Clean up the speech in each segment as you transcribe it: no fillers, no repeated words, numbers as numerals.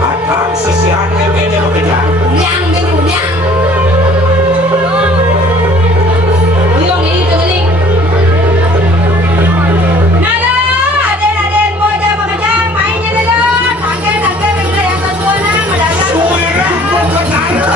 Atang sesian ini bekerja. Nyang dulu nyang. Uyong ini temeling. Nada, aden boja bekerja mainnya dulu. Tangke bekerja yang kesuana mendadak. Suirah bekerja.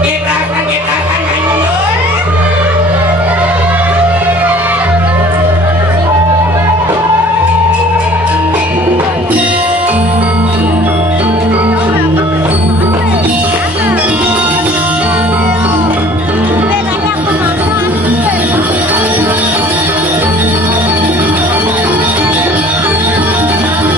Kita akan nyanyi.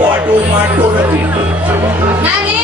Waduh madu lagi. Nani,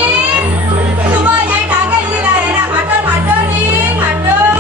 semua yang kakek ini lah enak matur nih, matur.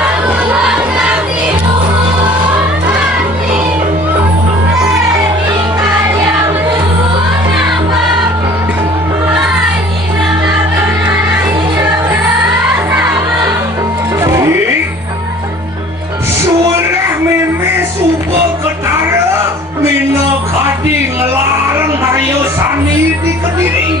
Surah meme subuh ketara mina kadi ngelarang ayo sani di Kediri.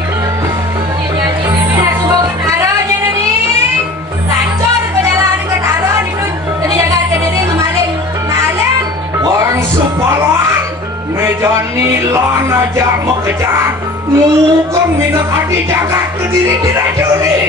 Subuh ketaronya nih, tacor perjalanan ketaroan itu jadi jaga Kediri memaling nalen. Wang sepalan meja nilan aja mengejar ngukang mina kadi jaga Kediri diracuni.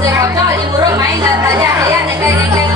Sekocok di burung main raja ya nengkeng.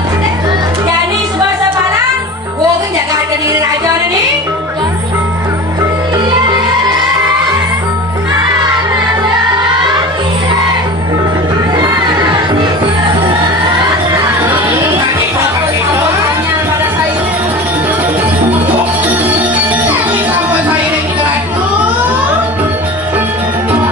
Jadi sebuah sepalan, gua jaga Kediri raja nih.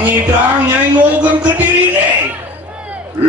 Ngidang nyai ngugeng Kediri nih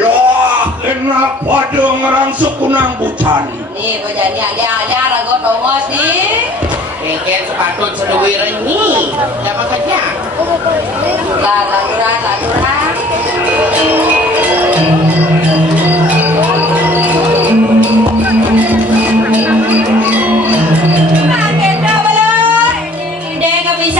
lah kena pada ngerang sukunang bucani Nih bojani ada rago tongos nih Keken sepatut seduwi renyi. Siapa kerja? lah